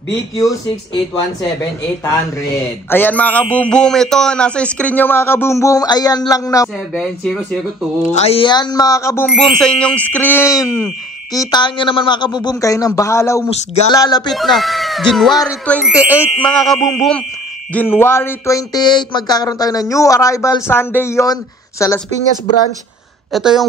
BQ6817800. Ayan mga kaboom-boom, ito nasa screen nyo mga kaboom-boom. Ayan lang na 7002. Ayan mga kaboom-boom sa inyong screen. Kita nyo naman mga kaboom-boom, kayo nang bahala umusga. Lalapit na January 28 mga kaboom-boom. January 28 magkakaroon tayo ng new arrival. Sunday yon sa Las Piñas branch. Ito yung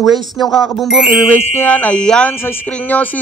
waste nyo mga kaboom-boom. I-waste nyo yan. Ayan sa screen nyo si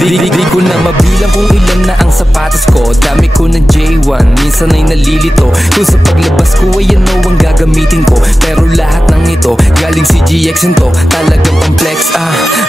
Di ko na mabilang kung ilan na ang sapatos ko. Dami ko ng J1, minsan ay nalilito. Kung sa paglabas ko ay ano ang gagamitin ko. Pero lahat ng ito, galing si GX to. Talagang complex,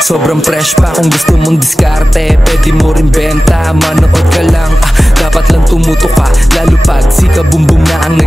sobrang fresh pa. Kung gusto mong diskarte, pwede mo rin benta. Manood ka lang, dapat lang tumuto ka. Lalo pag si kabumbum na ang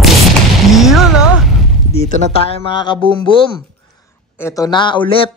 yun dito na tayo mga kaboom-boom. Ito na ulit.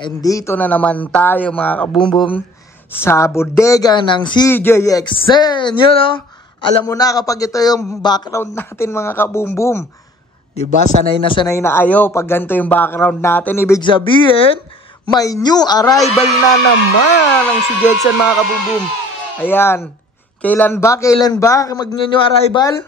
And dito na naman tayo mga kaboom-boom sa bodega ng CJXN. Alam mo na kapag ito yung background natin mga kaboom-boom. Diba? Sanay na kayo pag ganito yung background natin. Ibig sabihin, may new arrival na naman ang CJXN mga kaboom-boom. Ayan. Kailan ba mag-new arrival?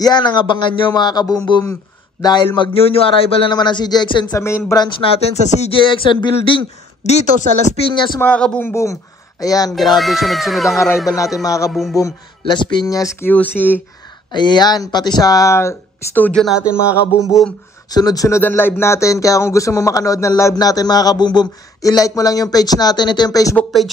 Yan ang abangan nyo mga kaboom-boom. Dahil mag-new arrival na naman ang CJXN sa main branch natin sa CJXN building dito sa Las Piñas mga kaboom-boom. Ayan, grabe sunod-sunod ang arrival natin mga kaboom-boom. Las Piñas, QC. Ayan, pati sa studio natin mga kaboom-boom. Sunod-sunod ang live natin. Kaya kung gusto mo makanood ng live natin mga kaboom-boom, i-like mo lang yung page natin. Ito yung Facebook page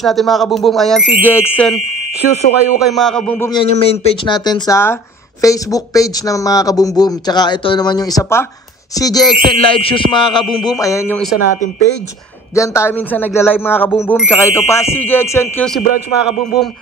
natin mga kaboom-boom. Ayan, CJXN Shoes Ukay-Ukay mga kaboom-boom. Yan yung main page natin sa Facebook page ng mga kaboom-boom. Tsaka ito naman yung isa pa, CJXN Live Shoes mga kaboom-boom. Ayan yung isa natin page. Diyan tayo minsan nagla-live mga kaboom-boom. Tsaka ito pa, CJXN QC branch mga kaboom-boom.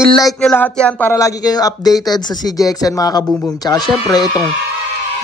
I-like nyo lahat yan para lagi kayong updated sa CJXN mga kaboom-boom. Tsaka syempre itong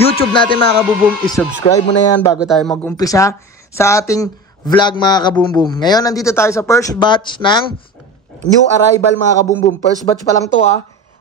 YouTube natin mga kaboom-boom, i-subscribe mo na yan bago tayo mag-umpisa sa ating vlog mga kaboom-boom. Ngayon nandito tayo sa first batch ng new arrival mga kaboom-boom. First batch pa lang to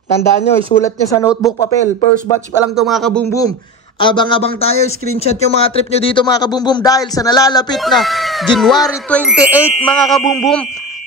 Tandaan nyo, isulat nyo sa notebook papel. First batch pa lang to mga kaboom-boom. Abang-abang tayo, screenshot nyo mga trip nyo dito mga kaboom-boom. Dahil sa nalalapit na January 28 mga kaboom-boom.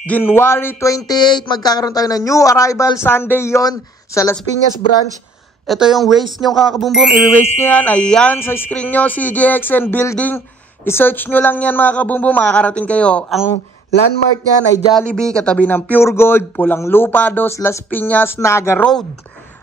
January 28 magkakaroon tayo ng new arrival. Sunday yon sa Las Piñas branch. Ito yung waste nyo mga kaboom-boom. I-waste nyo yan. Ayan sa screen nyo, CJXN building. I-search nyo lang yan mga kaboom-boom. Makakarating kayo. Ang landmark niyan ay Jollibee, katabi ng Pure Gold, Pulang Lupa, Las Piñas, Naga Road.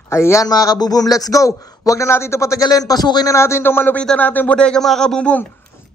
Ayan mga kaboom-boom, let's go. Huwag na natin ito patagalin. Pasukin na natin itong malupitan natin bodega mga kaboom-boom.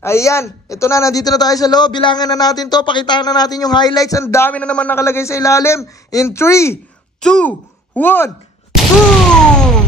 Ayan, ito na, nandito na tayo sa loob. Bilangan na natin to, pakitaan na natin yung highlights. Ang dami na naman nakalagay sa ilalim. In 3, 2, 1, boom!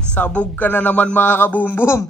Sabog ka na naman mga kaboom-boom.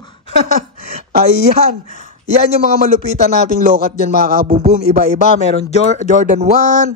Ayan. Yan yung mga malupitan nating lokat dyan mga kaboom-boom. Iba-iba. Meron Jordan 1,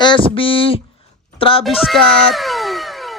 SB, Travis Scott.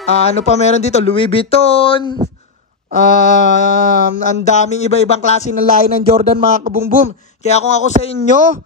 Ano pa meron dito? Louis Vuitton. Ang daming iba-ibang klase ng lahi ng Jordan mga kaboom-boom. Kaya kung ako sa inyo,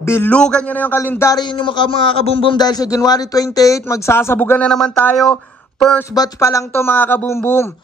bilugan nyo na yung kalendaryo yung mga kaboom-boom. Dahil sa January 28, magsasabugan na naman tayo. First batch pa lang to mga kaboom-boom.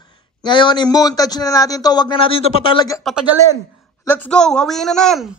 Ngayon, i-montage na natin to. Huwag na natin to patagalin. Let's go! Hawiin na nan!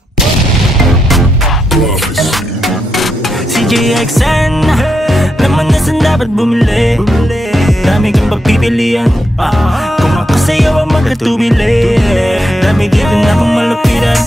CJXN naman na saan dapat bumili. Dami kang pagpipilian. Kung ako sa'yo ang magkatubili. Dami dito na kung malupitan.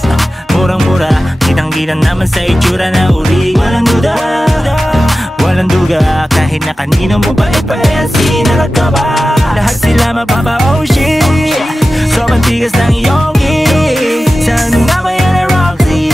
Murang-mura, kitang-kita naman sa itsura na uri. Walang duga, kahit na kanino mo pa ipaensin ka ba? Lahat sila mapapa-oh shit. Sobrang tigas ng iyong saan nga ba yan ay Roxy?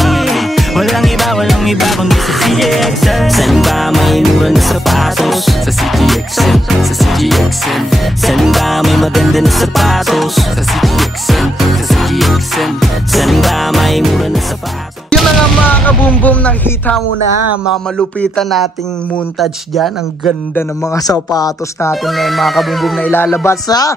Walang iba kundi sa CJXN. Saan ba may mura na sapatos? Sa CJXN, sa CJXN. Saan ba may maganda na sapatos? Sa CJXN, sa CJXN. Saan ba may mura na sapatos? Yung mga kaboom-boom, nakita mo na mamalupitan nating montage dyan. Ang ganda ng mga sapatos natin ngayon mga kaboom-boom na ilalabas sa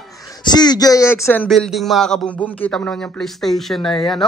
CJXN building mga kaboom-boom. Kita mo naman yung PlayStation na yan,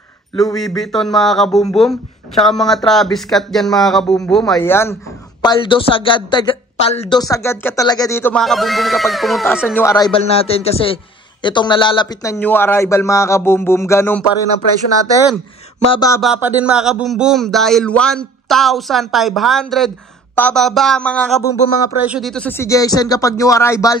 Louis Vuitton mga kaboom-boom. Tsaka mga Travis Scott dyan mga kaboom-boom. Ayan. Paldo sagad ka talaga dito mga kaboom-boom kapag pumunta sa new arrival natin. Kasi itong nalalapit na new arrival mga kabumbum, ganun pa rin ang presyo natin. Mababa pa din mga kabumbum dahil 1,500 pababa mga kabumbum mga presyo dito sa CJXN kapag new arrival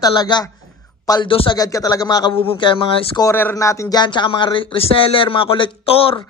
talaga. Paldos agad ka talaga mga kabumbum, kaya mga scorer natin dyan, tsaka mga reseller, mga kolektor.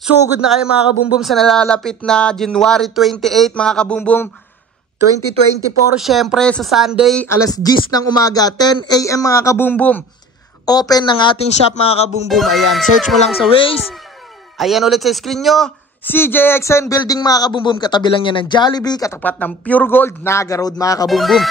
Sugod na kayo mga kabumbum sa nalalapit na January 28 mga kabumbum 2024, syempre sa Sunday, alas 10 ng umaga, 10 AM mga kabumbum. Open ng ating shop mga kabumbum. Ayan, search mo lang sa Waze. Ayan ulit sa screen nyo. CJXN Building mga kabumbum. Katabi lang yan ng Jollibee, katapat ng Pure Gold, Naga Road mga kabumbum.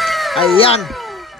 Ayan,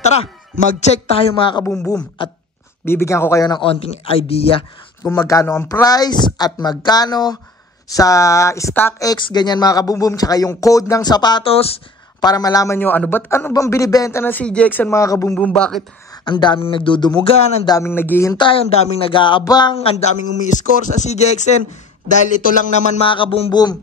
tara, mag-check tayo mga kabumbum. At bibigyan ko kayo ng onting idea kung magkano ang price at magkano sa StockX, ganyan mga kabumbum, tsaka yung code ng sapatos para malaman nyo ano bang binibenta ng CJXN mga kabumbum, bakit ang daming nagdudumugan, ang daming naghihintay, ang daming nag-aabang, ang daming umi-score sa CJXN, dahil ito lang naman mga kabumbum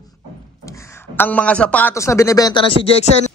ang mga sapatos na binibenta ng CJXN.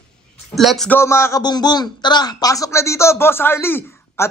Let's go mga kabumbum, tara, pasok na dito Boss Harley at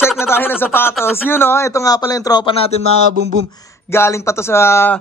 check na tayo ng sapatos. You know, ito nga pala yung tropa natin mga kabumbum. Galing pa to sa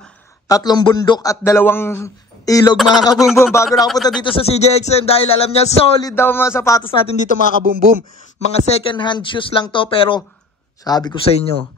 3 bundok at 2 ilog mga kabumbum bago nakapunta dito sa CJXN dahil alam niya solid daw mga sapatos natin dito mga kabumbum. Mga second hand shoes lang to, pero sabi ko sa inyo,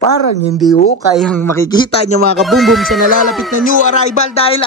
parang hindi kayang makikita nyo mga kabumbum sa nalalapit na new arrival dahil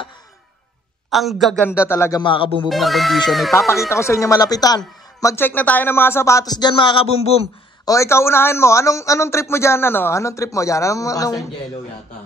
ang gaganda talaga mga kabumbum ng condition. Ipapakita ko sa inyo malapitan. Mag-check na tayo ng mga sapatos dyan mga kabumbum. O ikaw unahin mo, anong trip mo dyan? Anong trip mo dyan? Yellow yata.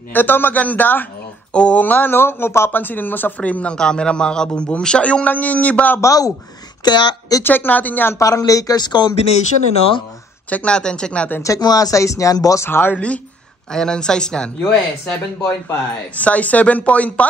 Ito maganda? Oo nga no, kung papansinin mo sa frame ng camera mga kabumbum, siya yung nangingibabaw. Kaya i-check natin yan, parang Lakers combination no? Check natin. Check mo nga size niyan, Boss Harley. Ayan ang size niyan. US 7.5. Size 7.5.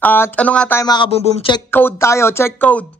At ano nga tayo mga kabumbum, check code tayo, check code.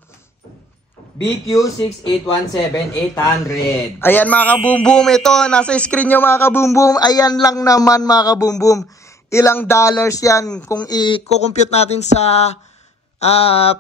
BQ6817800. Ayan mga kabumbum, ito nasa screen nyo mga kabumbum. Ayan lang naman mga kabumbum. Ilang dollars yan kung i-compute natin sa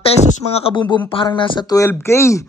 pesos mga kabumbum, parang nasa 12K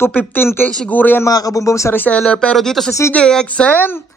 to 15K siguro yan mga kabumbum sa reseller. Pero dito sa CJXN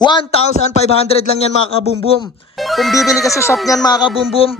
1,500 lang yan mga kabumbum. Kung bibili ka sa shop niyan mga kabumbum,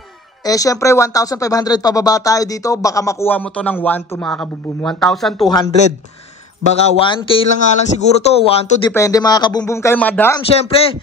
syempre 1,500 pababa tayo dito, baka makuha mo to ng 1 to mga kabumbum, 1,200. Baka 1K lang nga lang siguro to, 1 to, depende mga kabumbum kay madam. Syempre,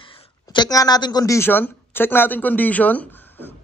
check nga natin condition.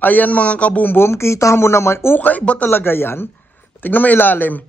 Ayan mga kabumbum, kita mo naman, okay ba talaga yan? Tignan mo ilalim.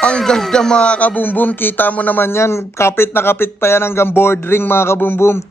Ang ganda mga kabumbum, kita mo naman yan, kapit na kapit pa yan hanggang board ring mga kabumbum.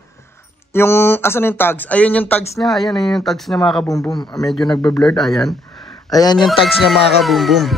Yung, asan yung tags? Ayun yung tags niya, ayan yung tags niya mga kabumbum. Medyo nagbe-blurred, ayan. Ayan yung tags niya mga kabumbum.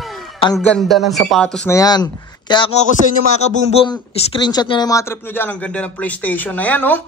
Ang ganda ng sapatos na yan. Kaya kung ako sa inyo mga kabumbum, screenshot nyo na yung mga trip nyo dyan. Ang ganda ng PlayStation na yan, oh.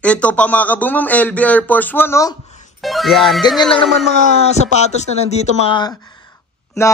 Ito pa mga kabumbum, LB Air Force 1, oh. Yan, ganyan lang naman mga sapatos na nandito, mga na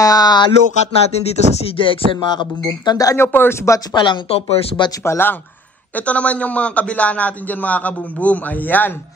low cut natin dito sa CJXN mga kabumbum. Tandaan nyo, first batch pa lang to, Ito naman yung mga kabila natin dyan mga kabumbum. Ayan.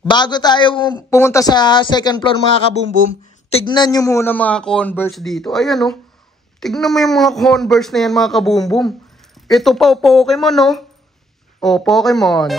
Bago tayo pumunta sa second floor mga kabumbum, tignan nyo muna mga Converse dito. Ayan oh. Tignan mo yung mga Converse na yan mga kabumbum. Ito pa Pokemon oh. Oh, Pokemon.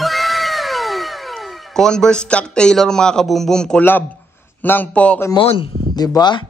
Converse Chuck Taylor mga kabumbum, collab ng Pokemon, 'di ba?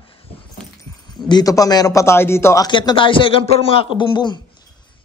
Dito pa meron pa tayo dito. Akyat na tayo second floor mga kabumbum.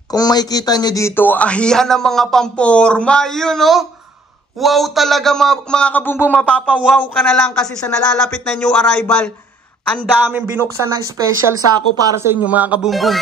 Kung makikita nyo dito, ahiyan ang mga pamporma, yun oh. Wow talaga mga kabumbum, mapapawaw ka na lang kasi sa nalalapit na new arrival, ang daming binuksan na special sako para sa inyo mga kabumbum.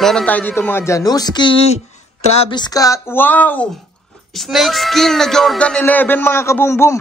Meron tayo dito mga Januski, Travis Scott, wow! Snake skin na Jordan 11 mga kabumbum.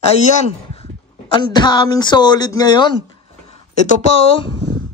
Ayan. Ang daming solid ngayon. Ito pa oh.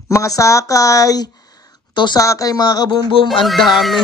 Mga Sakay. Ito Sakay mga kabumbum. Ang dami.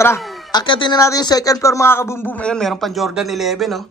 Tara. Akyatin na natin yung second floor mga kabumbum. Ayan. Meron pang Jordan 11 oh.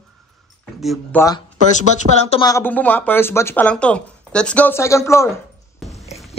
Diba? First batch pa lang to mga kabumbum ha. First batch pa lang to. Let's go. Second floor.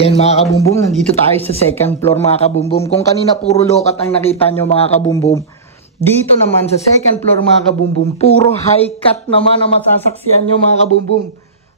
Yan mga kabumbum. Nandito tayo sa second floor mga kabumbum. Kung kanina puro lokat ang nakita nyo mga kabumbum, dito naman sa second floor mga kabumbum, puro high cut naman ang masasaksiyan nyo mga kabumbum.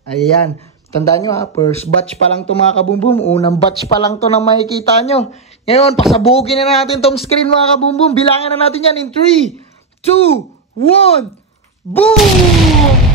Ayan. Tandaan nyo ha, first batch pa lang to mga kabumbum. Unang batch pa lang to nang makikita nyo. Ngayon, pasabugin na natin tong screen mga kabumbum. Bilangin na natin yan in 3, 2, 1. Boom!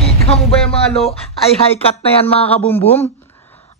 Kita mo ba yung mga ay high cut na yan mga kabumbum?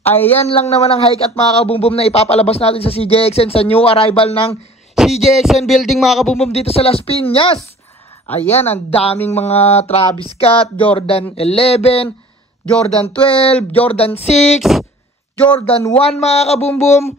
Ayan lang naman ang high cut mga kabumbum na ipapalabas natin sa CJXN sa new arrival ng CJXN building mga kabumbum dito sa Las Piñas. Ayan, ang daming mga Travis Scott, Jordan 11, Jordan 12, Jordan 6, Jordan 1 mga kabumbum.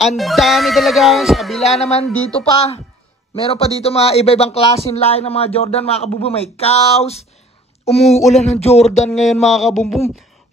Ang dami talaga. Sa kabila naman dito pa. Meron pa dito mga iba-ibang klase line ng mga Jordan mga kabumbum. May cows. Umuulan ng Jordan ngayon mga kabumbum.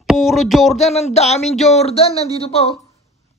Puro Jordan, ang daming Jordan. Nandito po.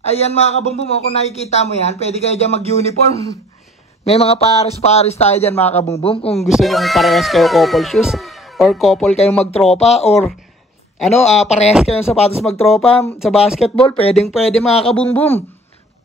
Ayan mga kabumbum, kung nakikita mo yan, pwede kayo dyan mag-uniform. May mga pares-pares tayo dyan mga kabumbum. Kung gusto nyo parehas kayo couple shoes, or couple kayo magtropa, or parehas kayo sapatos magtropa sa basketball, pwede mga kabumbum.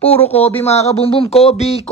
Puro Kobe mga kabumbum. Kobe.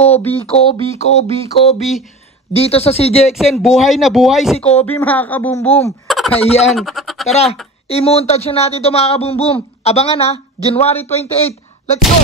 Dito sa CJXN, buhay na buhay si Kobe mga kabumbum. Ayan. Tara. I-montage natin ito mga kabumbum. Abangan ha, January 28. Let's go!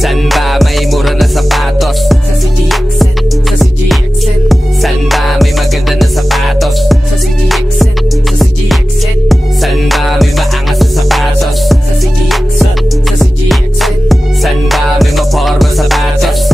San ba may mura na sapatos? Sa CJXN, sa CJXN. San ba may maganda na sapatos? Sa CJXN, sa CJXN. San ba may maangas na sapatos? Sa CJXN, sa CJXN. San ba may maporma sapatos?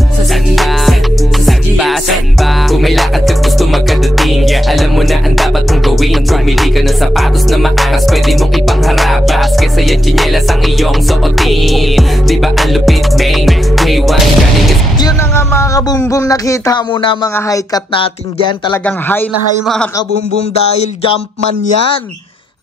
San ba? Kung may lakad ka gusto magkadating, alam mo na ang dapat mong gawin. Bumili ka ng sapatos na maangas, pwede mong ipangharabas, kesa yan tsinelas ang iyong suotin. Diba ang lupit, bang? K1 galing. Yun na nga mga kabumbum, nakita mo na mga high cut natin dyan. Talagang high na high mga kabumbum dahil Jumpman yan.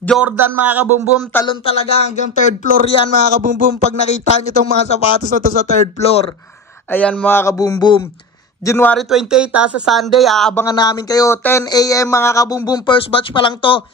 Jordan mga kabumbum, talon talaga hanggang third floor yan mga kabumbum. Pag nakita nyo itong mga sapatos na to sa third floor. Ayan mga kabumbum. January 28 sa Sunday, aabangan namin kayo. 10 AM mga kabumbum, first batch pa lang to.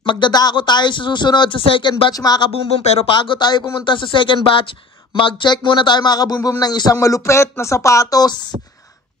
Magdadako tayo sa susunod sa second batch mga kabumbum. Pero bago tayo pumunta sa second batch, mag-check muna tayo mga kabumbum ng isang malupit na sapatos.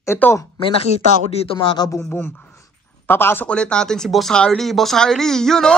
Ito, may nakita ako dito mga kabumbum. Papasok ulit natin si Boss Harley. Boss Harley, yun o.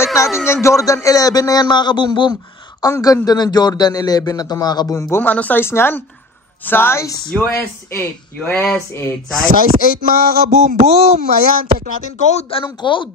Check natin yung Jordan 11 na yan mga kabumbum. Ang ganda ng Jordan 11 na to mga kabumbum. Ano size niyan? Size? US 8. US 8. Size 8 mga kabumbum. Ayan, check natin code. Anong code?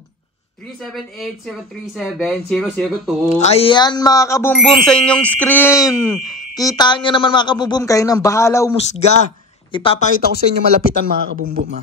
378-037-002. Ayan mga kabumbum sa inyong screen. Kita nyo naman mga kabumbum. Kayo nang bahala umusga. Ipapakita ko sa inyo malapitan mga kabumbum ha.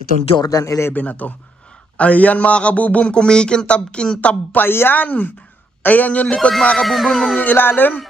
Itong Jordan 11 na to. Ayan mga kabumbum, kumikintab-kintab pa yan. Ayan yung likod mga kabumbum, yung ilalim.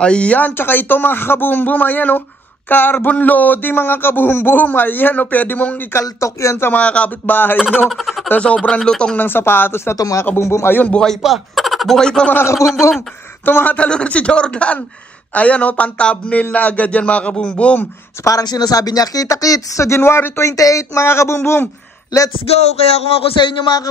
Ayan, tsaka ito mga kabumbum, ayan o. Carbon loading mga kabumbum. Ayan o, pwede mong ikaltok yan sa mga kapitbahay nyo. Sa sobrang lutong ng sapatos na to mga kabumbum. Ayun, buhay pa. Buhay pa mga kabumbum. Tumatalo na si Jordan. Ayan o, pan-thumbnail na agad yan mga kabumbum. Parang sinasabi niya, kita-kits sa January 28 mga kabumbum. Let's go. Kaya kung ako sa inyo mga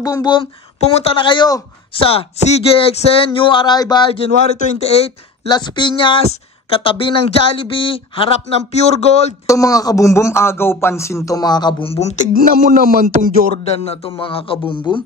kabumbum, pumunta na kayo sa CJXN New Arrival January 28 Las Piñas, katabi ng Jollibee, harap ng Pure Gold. Ito mga kabumbum, agaw pansin to mga kabumbum. Tignan mo naman tong Jordan na to mga kabumbum.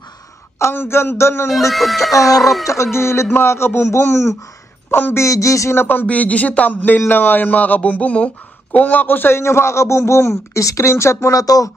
Ang ganda ng likod, tsaka harap, tsaka gilid mga kabumbum. Pang-BGC na pang-BGC, thumbnail na nga yan mga kabumbum oh. Kung ako sa inyo mga kabumbum, screenshot mo na to.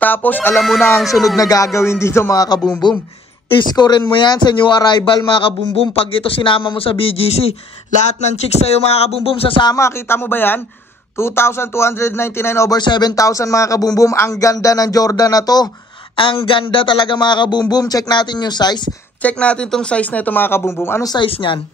Tapos alam mo na ang sunod na gagawin dito mga kabumbum. Iskorin mo yan sa new arrival mga kabumbum. Pag ito sinama mo sa BGC, lahat ng chicks sa'yo mga kabumbum sasama. Kita mo ba yan? 2,299 over 7,000 mga kabumbum. Ang ganda ng Jordan na to. Ang ganda talaga mga kabumbum. Check natin yung size. Check natin tong size na ito mga kabumbum. Anong size niyan?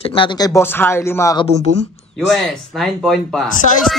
Check natin kay Boss Harley mga kabumbum. US 9.5. Size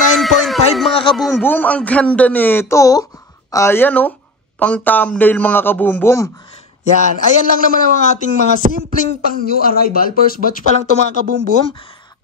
9.5 mga kabumbum. Ang ganda nito. Ayan o. Pang thumbnail mga kabumbum. Yan. Ayan lang naman ang ating mga simpleng pang new arrival. First batch pa lang ito mga kabumbum.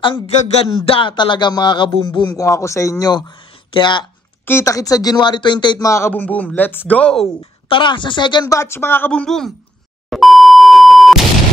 Ang gaganda talaga mga kabumbum kung ako sa inyo. Kaya kita-kits sa January 28 mga kabumbum. Let's go! Tara sa second batch mga kabumbum.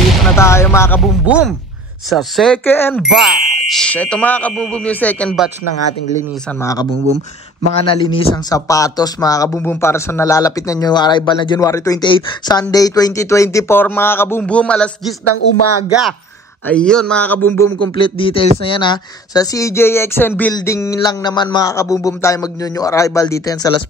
Dito na tayo mga kabumbum sa second batch. Ito mga kabumbum yung second batch ng ating linisan mga kabumbum. Mga nalinisang sapatos mga kabumbum para sa nalalapit na new arrival na January 28, Sunday 2024 mga kabumbum, alas 10 ng umaga. Ayun mga kabumbum, complete details na yan ha. Sa CJXN building lang naman mga kabumbum tayo mag-new arrival dito yan sa Las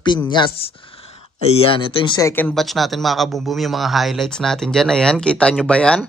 Piñas. Ayan, ito yung second batch natin mga kabumbum, yung mga highlights natin dyan. Ayan, kita nyo ba yan?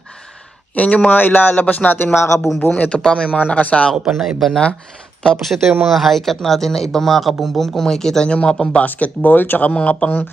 Yan yung mga ilalabas natin mga kabumbum. Ito pa, may mga nakasako pa na iba na. Tapos ito yung mga high cut natin na iba mga kabumbum. Kung makikita nyo, mga pang basketball, tsaka mga pang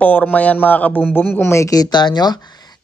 forma yan mga kabumbum, kung makikita nyo.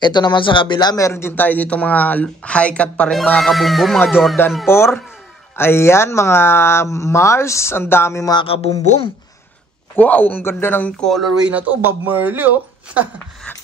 Ito naman sa kabila, meron din tayo dito mga high cut pa rin mga kabumbum, mga Jordan 4. Ayan, mga Mars, ang dami mga kabumbum. Wow, ang ganda ng colorway na to, Bob Marley oh.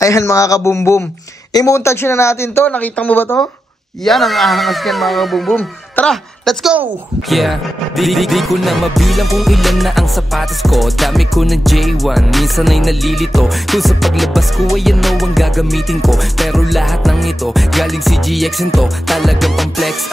Ayan mga kabumbum. I-montage na natin to, nakita mo ba to? Yan ang ahangas yan mga kabumbum. Tara, let's go! Yeah, di ko na mabilang kung ilan na ang sapatos ko. Dami ko ng J1, minsan ay nalilito. Kung sa paglabas ko ay ano ang gagamitin ko. Pero lahat ng ito, galing si GXN to. Talagang pang-flex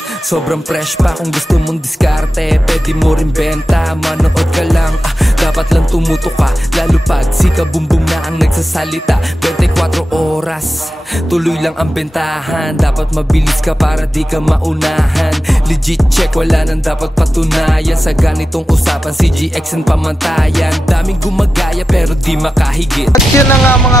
sobrang fresh pa. Kung gusto mong diskarte, pwede mo rin benta. Manood ka lang, dapat lang tumuto ka. Lalo pag si kabumbum na ang nagsasalita. 24 oras, tuloy lang ang bentahan. Dapat mabilis ka para di ka maunahan. Legit check, wala nang dapat patunayan. Sa ganitong usapan, si GXN pamantayan. Daming gumagaya pero di makahigit. At yun na nga mga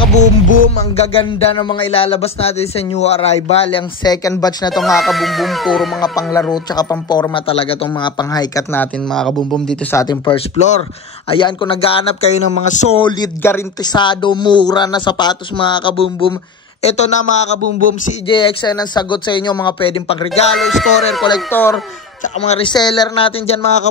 kabumbum, ang gaganda ng mga ilalabas natin sa new arrival. Yung second batch na to mga kabumbum, puro mga panglaro tsaka pang-forma talaga tong mga pang-high cut natin mga kabumbum dito sa ating first floor. Ayan, kung naghahanap kayo ng mga solid, garantisado, mura na sapatos mga kabumbum, ito na mga kabumbum, si JXN ang sagot sa inyo. Mga pwedeng pangregalo, scorer, collector, tsaka mga reseller natin dyan mga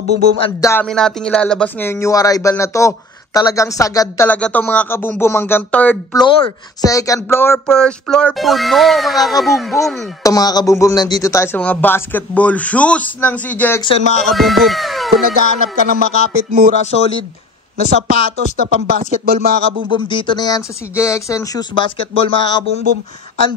kabumbum. Ang dami nating ilalabas ngayon new arrival na to. Talagang sagad talaga to mga kabumbum, hanggang third floor, second floor, first floor, puno mga kabumbum. Ito mga kabumbum, nandito tayo sa mga basketball shoes ng CJXN mga kabumbum. Kung naghahanap ka ng makapit, mura, solid na sapatos na pang basketball mga kabumbum, dito na yan sa CJXN Shoes Basketball mga kabumbum. Ang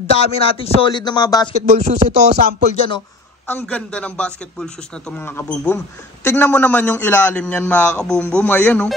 dami nating solid na mga basketball shoes. Ito sample dyan oh. Ang ganda ng basketball shoes na to mga kabumbum. Tingnan mo naman yung ilalim niyan mga kabumbum. Ayan oh.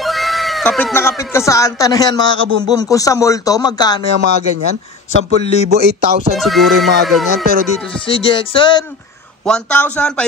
Kapit na kapit ka sa anta na yan mga kabumbum. Kung sa mall to, magkano yung mga ganyan? 10,000, 8,000 siguro yung mga ganyan. Pero dito sa CJXN, 1,500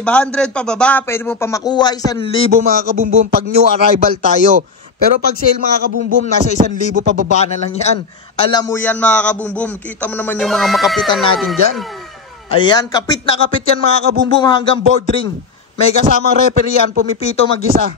pababa. Pwede mo pa makuha 1,000 mga kabumbum pag new arrival tayo. Pero pag sale mga kabumbum, nasa 1,000 pababa na lang yan. Alam mo yan mga kabumbum. Kita mo naman yung mga makapitan natin dyan. Ayan, kapit na kapit yan mga kabumbum hanggang board ring. May kasamang referee yan, pumipito mag-isa.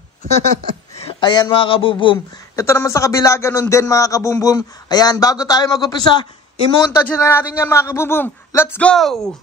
Ayan mga kabumbum. Ito naman sa kabila, ganun din mga kabumbum. Ayan, bago tayo mag-upisa, i-montage na natin yan mga kabumbum. Let's go!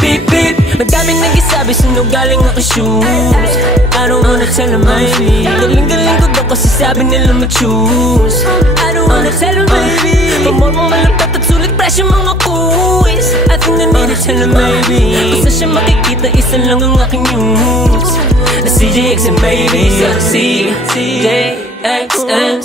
Beep beep, madaming nag-isabi sino galing ako shoes. I don't wanna tell them baby. Galing-galing ko daw kasi sabi nila ma-choose. I don't wanna tell them baby. Pamor mo malapit at sulit fresh yung mga kuwis. I think I need to tell them baby. Kung saan siya makikita, isa lang ang aking news. Na CJXN baby. CJXN,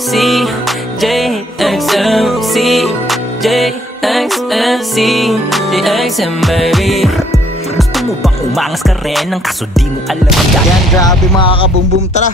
CJXN, CJXN, CJXN baby. Gusto mo bang umangas ka rin? Ang kaso di mo alam ang gagawin. Yan, grabe mga kabumbum. Tara,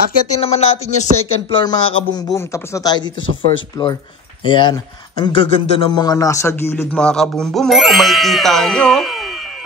akyatin naman natin yung second floor mga kabumbum. Tapos na tayo dito sa first floor. Ayan, ang gaganda ng mga nasa gilid mga kabumbum. Kung makikita nyo.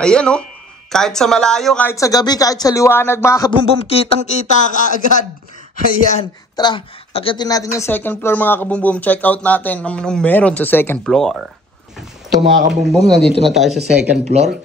Ayan oh. Kahit sa malayo, kahit sa gabi, kahit sa liwanag mga kabumbum, kitang-kita ka agad. Ayan, tara, akyatin natin yung second floor mga kabumbum. Check out natin anong meron sa second floor. Ito mga kabumbum, nandito na tayo sa second floor.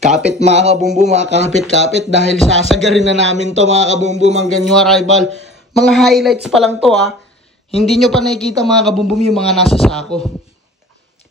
Kapit mga kabumbum, mga kapit-kapit dahil sasagarin na namin to mga kabumbum hanggang new arrival. Mga highlights pa lang to ha. Hindi nyo pa nakikita mga kabumbum yung mga nasa sako.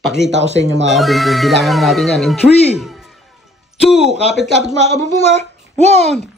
Pakita ko sa inyo mga kabumbum. Bilangan natin yan in 3, 2, kapit-kapit mga kabumbum ha. 1,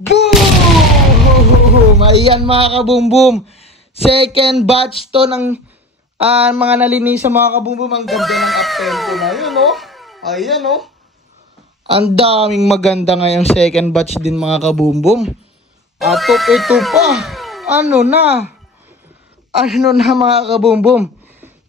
boom! Ayan mga kabumbum. Second batch to ng mga nalinisan mga kabumbum. Ang ganda ng up-tempo na yun oh. Ayan oh. Ang daming maganda ngayong second batch din mga kabumbum. At ito pa. Ano na mga kabumbum.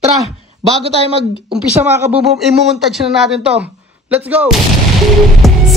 Tara, bago tayo mag-umpisa mga kabumbum, i-montage na natin to. Let's go!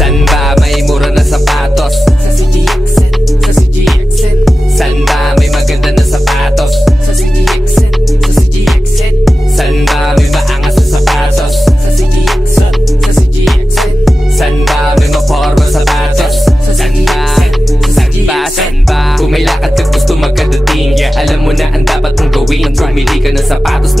San ba may mura na sapatos? Sa CGXN, sa CGXN. San ba may maganda na sapatos? Sa CGXN, sa CGXN. San ba may maangas na sapatos? Sa CGXN, sa CGXN. San ba may maporma sapatos? Sa CGXN, sa CGXN. San ba kung may lakad ka gusto magkadating, alam mo na ang dapat mong gawin. Pumili ka ng sapatos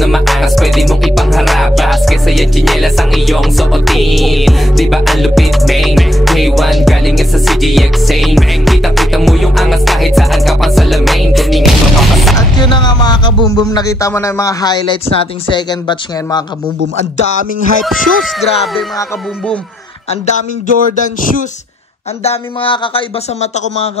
na maangas, pwede mong ipangharabas kaysa yan tsinelas ang iyong suotin. Diba ang lupit, main K1 galing sa CGXN. Kita-kita mo yung angas kahit saan ka pang salamin. Tumingin mapapasa. At yun na nga mga kabumbum, nakita mo na yung mga highlights nating second batch ngayon mga kabumbum. Ang daming hype shoes, grabe mga kabumbum. Ang daming Jordan shoes. Ang daming mga kakaiba sa mata ko mga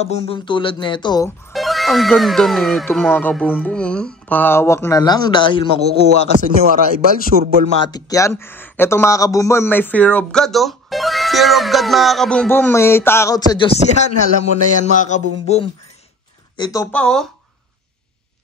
kabumbum tulad nito. Ang ganda nito mga kabumbum. Pahawak na lang dahil makukuha ka sa new arrival. Sure ballmatic yan. Ito mga kabumbum, may fear of God oh. Fear of God mga kabumbum. May takot sa Diyos yan. Alam mo na yan mga kabumbum. Ito pa oh.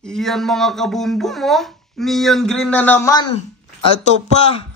Iyan mga kabumbum oh. Neon green na naman. Ito pa.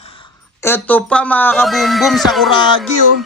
Ito pa mga kabumbum sa Kuragi oh.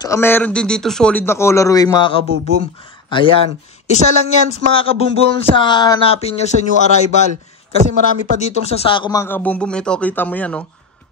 Tsaka meron din dito solid na colorway mga kabumbum. Ayan. Isa lang yan mga kabumbum sa hanapin nyo sa new arrival. Kasi marami pa ditong sasako mga kabumbum. Ito kita mo yan oh.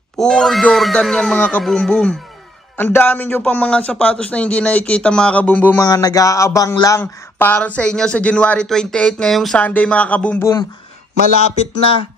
Puro Jordan yan mga kabumbum. Ang dami nyo pang mga sapatos na hindi nakikita mga kabumbum. Mga nag-aabang lang para sa inyo sa January 28 ngayong Sunday mga kabumbum. Malapit na.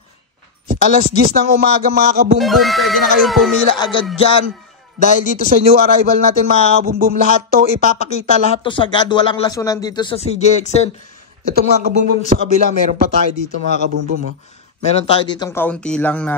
Alas 10 ng umaga mga kabumbum. Pwede na kayong pumila agad dyan. Dahil dito sa new arrival natin mga kabumbum, lahat to ipapakita, lahat to sagad, walang lasunan dito sa CGXN. Ito mga kabumbum sa kabila, meron pa tayo dito mga kabumbum. Oh. Meron tayo ditong kaunti lang na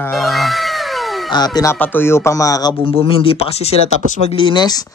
pinapatuyo pa mga kabumbum, hindi pa kasi sila tapos maglinis.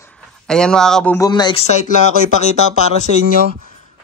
Ayan mga kabumbum, na-excite lang ako ipakita para sa inyo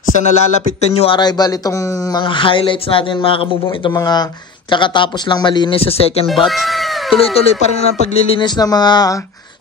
sa nalalapit na new arrival itong mga highlights natin mga kabumbum, itong mga kakatapos lang malinis sa second batch. Tuloy-tuloy pa rin ang paglilinis ng mga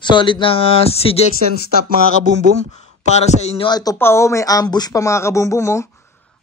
solid na CGXN staff mga kabumbum para sa inyo. Ito pa oh, may ambush pa mga kabumbum oh.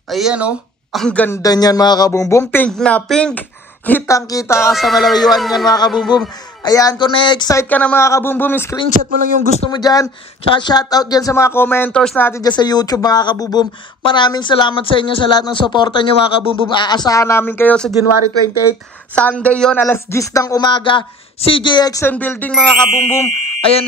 Ayan oh, ang ganda niyan mga kabumbum. Pink na pink. Kitang-kita ka sa malalayuan niyan mga kabumbum. Ayan, kung na-excite ka na mga kabumbum, screenshot mo lang yung gusto mo dyan. Tsaka shoutout dyan sa mga commentors natin dyan sa YouTube mga kabumbum. Maraming salamat sa inyo sa lahat ng suporta nyo mga kabumbum. Aasahan namin kayo sa January 28. Sunday yon alas 10 ng umaga. CGXN building mga kabumbum. Ayan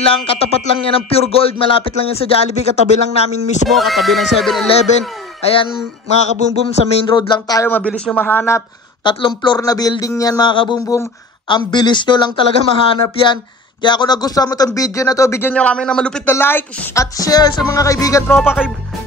lang, katapat lang yan ng Pure Gold. Malapit lang yan sa Jollibee. Katabi lang namin mismo, katabi ng 7-Eleven. Ayan mga kabumbum, sa main road lang tayo. Mabilis nyo mahanap. 3 floor na building yan mga kabumbum. Ang bilis nyo lang talaga mahanap yan. Kaya kung nagustuhan mo itong video na to, bigyan nyo kami ng malupit na like at share sa mga kaibigan, tropa,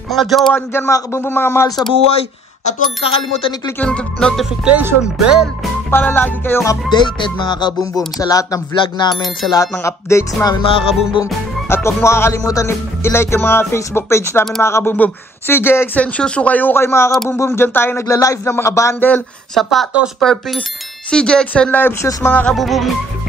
mga jowa dyan, mga kabumbum, mga mahal sa buhay. At huwag kakalimutan i-click yung notification bell para lagi kayong updated mga kabumbum sa lahat ng vlog namin, sa lahat ng updates namin mga kabumbum. At huwag mo kakalimutan i-like yung mga Facebook page namin mga kabumbum. CGXN Shoes, ukay-ukay mga kabumbum. Dyan tayo nagla-live ng mga bundle, sapatos, per piece. CGXN Live Shoes mga kabumbum.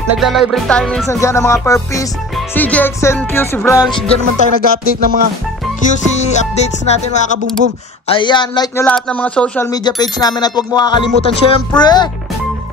Nagla-live rin tayo minsan dyan ng mga per piece. CGXN QC Branch. Dyan naman tayo nag-update ng mga QC updates natin mga kabumbum. Ayan, like nyo lahat ng mga social media page namin. At huwag mo kakalimutan syempre,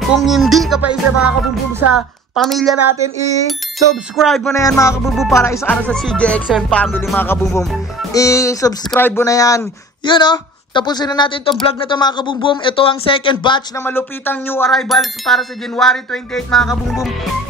kung hindi ka pa isa mga kabumbum sa pamilya natin, i-subscribe mo na yan mga kabumbum para isa ka na sa CGXN family mga kabumbum. I-subscribe mo na yan. You know, tapusin na natin itong vlog na ito mga kabumbum. Ito ang second batch ng malupitang new arrivals para sa January 28 mga kabumbum.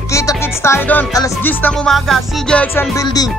Kita-kits tayo doon. Alas 10 ng umaga, CGXN building.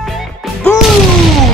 Boom!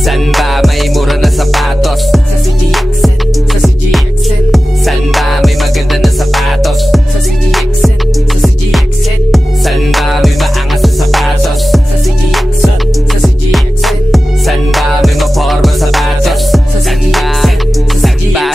San ba may mura na sapatos? Sa CGXN, sa CGXN. San ba may maganda na sapatos? Sa CGXN, sa CGXN. San ba may maangas na sapatos? Sa CGXN, sa CGXN. San ba may maporma sapatos?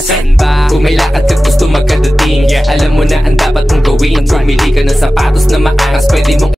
San ba kung may lakad ka gusto magkadating, alam mo na ang dapat mong gawin. Pumili ka ng sapatos na maangas, pwede mong